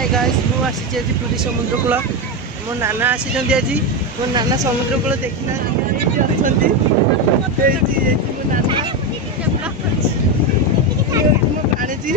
hi guys मु आसी आज पुरी समुद्र कूल मो नाना आसी आज मो नाना समुद्र कूल देखना मो नाना मो भाणीजी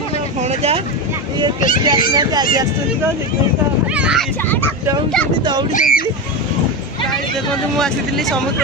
मो भणजा ये आसना आज आसुँच दौड़ी देखो मुझे समुद्र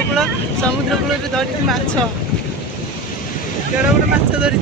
कूल धरी माछ केड़ गोटे माछ धरी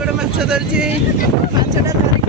गोटे माछ धरी माछटा धरिक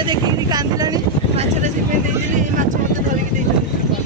देखिए कांदिला माछटा से माछ मत धरिकी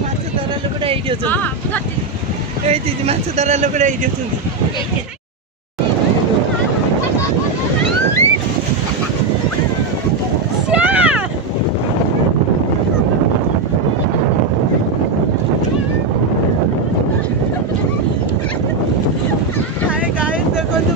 माछ धरा लोकटा ये माछ धरा लोकटा ये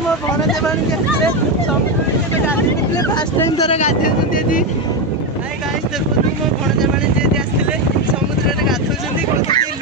मो भणजा भाणी समुद्र गाधे फास्ट टाइम थर गाधे हाय गाइस देखो मो भणजा भाणी आसते समुद्र में गाधे कहते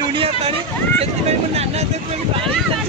लुणिया पानी से मो नाना देखो बाड़ी देखो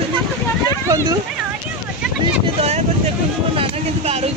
दया कर देखो मो नाना के बाड़ू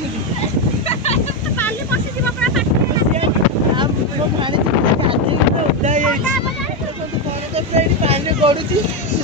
मो भाणी गाधे ओदा भणजा पूरा पानी गड़ुची से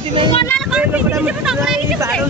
बाड़ू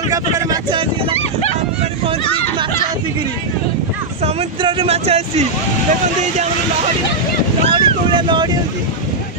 अलग प्रकार माछ आसिक समुद्र माछ आसी देखो लहड़ी लहड़ी कौड़ा लहड़ी होती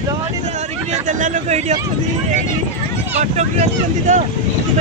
लहड़ी धरिक देला लोक ये कटक तो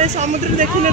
समुद्र देखी ना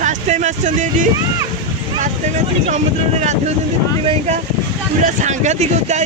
फास्ट टाइम आसछन्ती फास्ट टाइम आस समुद्र में गाधो पूरा सांघातिक ओदा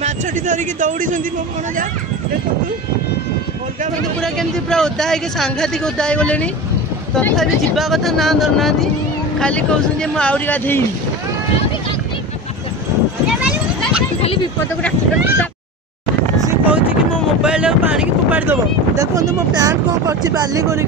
माछटी धरिकी दौड़ी मो भणजा देखो अलगा मतलब पूरा केमती पूरा ओदा है सांघातिक ओदा है गले तथा जावा कथा ना धरना खाली कहते मुझे गाधेबी विपद सी कहूँ कि मो मोबाइल पानी की फोपाड़ी दब देखो मो पैंट कौन कर बाली करी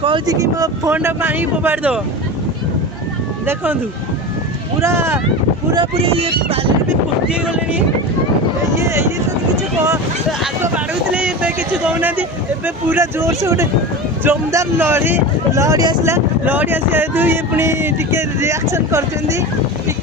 कहूँ कि मो फोन टा पानी की फोपाड़ी दब देखु पूरा पूरा पूरी ये बाली भी फुटी गले ये सब किसी आग बाड़ुले किसी कहना पूरा जोर से गोटे जमदार लहड़ी लहड़ी आसला लहड़ी आसा ये पुणी टिके रिएक्शन कर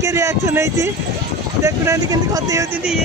रिएक्शन होती देखुना कि खते होती ये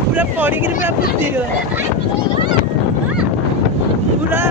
पूरा पड़ी पूरा फुटी गला पूरा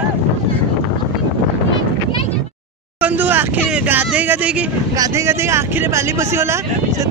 आखि गाधे गाधे आखिरे बाली पशिगला से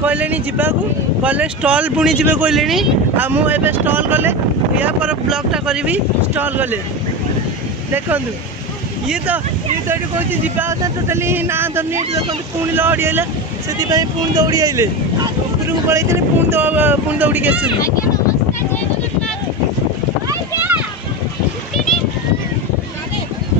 कहले जावाकू कहले स्टल पुणी जी कहले मुझे स्टल गले या पर ब्लॉगटा करी स्टल गले देखु ये तो कहूँ जावा कथा टोटाली ना धरनी देखो पुणी लहड़ी आइला से पुणी दौड़ी आइले उपरକୁ पलैते पुणी दौड़ी आस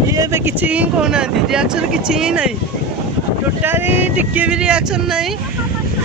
ये किसी ही कहना रिएक्शन किसी ही ना टोटाली टिके भी रिएक्शन ना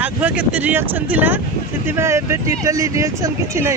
आग के रिएक्शन थिला से टोटाली रिएक्शन किसी ना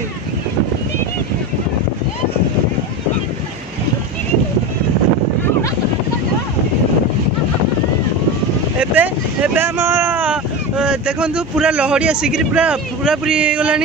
देखो पूरा लहड़ी आसिक पूरा पूरा पूरी गला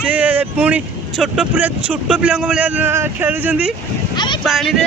से पुणी छोट पूरा छोट पिला भाया खेलुंट पानी रे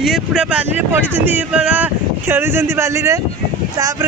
ये पूरा बाली रे पड़ी ये पूरा खेलुंट बाली रे तापर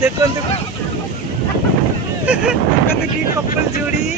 देखो कि कपल जोड़ी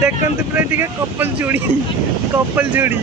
देखो पूरा टे कपल जोड़ी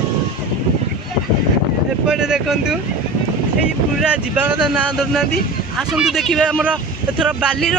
एपटे देखु ये पूरा जावा कथा ना धरना आसतु देखिए आमर एथर बालीर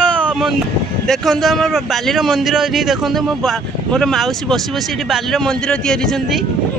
देखो आम बालीर मंदिर ये देखो मोर मौसी बसी बसी ये बालीर मंदिर तैयारी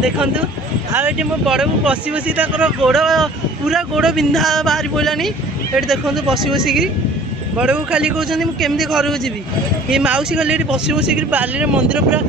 देखु आए मो बड़ को बसी बसी गोड़ पूरा गोड़ बिंधा बाहरी पड़ानी ये देखो बसी बसिकी बड़ को खाली कहते मुझे घर को जी ये मौसी खाली ये बस बसिक बाली मंदिर पूरा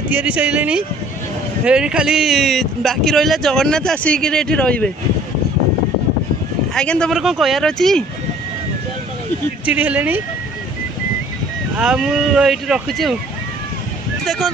तैयारी सारे खाली बाकी रहा जगन्नाथ आसिक रे आज्ञा तुम कौन कहार अच्छी चिड़ी है मुझे रखुची देखु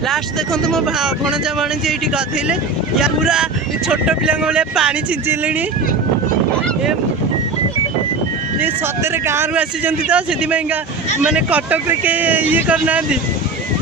लास्ट देखो मो भणजा भणजी ये गाधेले या पूरा छोट पिला भाया पानी छिंचले ये सतरे गाँव आसी तो से माने कटक के ये करना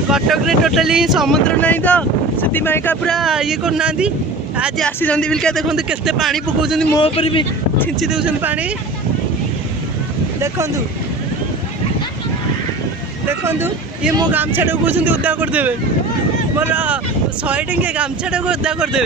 कटक रे टोटाली समुद्र ना तो से पूरा ये करना आज आसी बिल्का देखो केते पानी पकाउछन मो ऊपर भी छिंची दउछन पानी देखु देखु ये मो गामछा कहते उदा करदे मोर 100 टंकिया गामछा को उदा करदे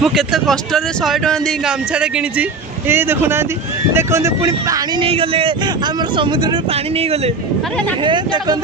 मुझे कष्ट 100 टका दी गामछा किणी ये देखुना देखो पुणी पानी नहीं गले आम समुद्र में पानी नहीं गले देखो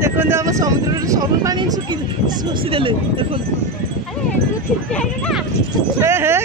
देखो आम समुद्र सब पानी शोषीदे देखो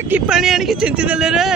कि पानी आनिक छिंचीदे रे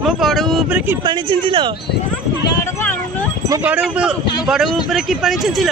मो बड़ ऊपर कि पानी छिंचिल मो बड़ ऊपर कि पानी छिंचिल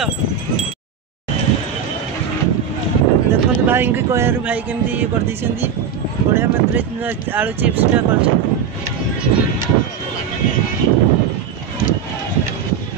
देखो भाई को कह भाई केमती ये कर बढ़िया मात्रा आलू चिप्सटा कर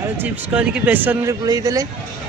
आलू चिप्स करके बेसन में गुड़े देले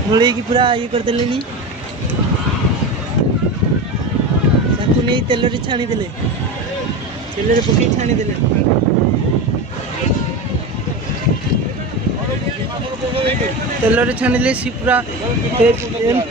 गुड़े पूरा ये करदे नहीं तेल छाणी देले तेल पकई छाणी देले तेल छाणिले सी पूरा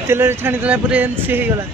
तेल छाणी देला सी हो गला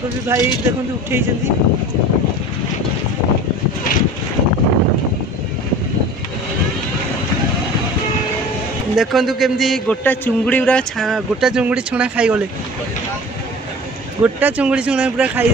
भी भाई देखो उठे देखु केमती गोटा चुंगुड़ी पूरा गोटा चुंगुड़ी छणा खाई गले गोटा चुंगुड़ी छणा पूरा खाई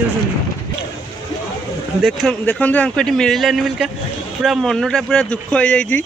देखो ये मिललानी बिल्का पूरा मनटा पूरा दुख हो जाए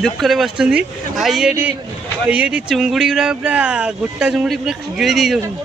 दुखरे बस ये चुंगुड़ी गुड़ा पूरा गोटा चुंगुड़ी पूरा गिड़ी दे जाऊँ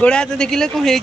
गोड़ा हाथ देखिले कौन है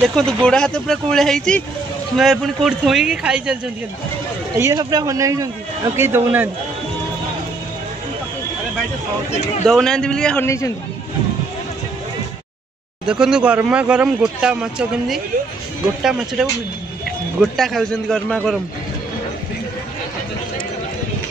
देखो तो गोड़ा हाथ पूरा कौड़ा है पुणी कौट थोड़ी खाई चलती ये सब पूरा बना कहीं दौना दौना बोलिए हन देखो गरमा गरम गोटा माछ केमती गोटा माछटा गोटा खाऊँ गरमा गरम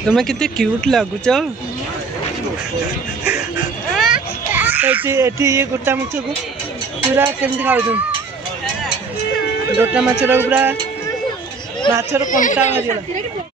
तुम्हें कितने क्यूट लगुच ये गोटा माछ को पूरा केमती खाऊ गोटा माछ पूरा माछर कंटा बाहर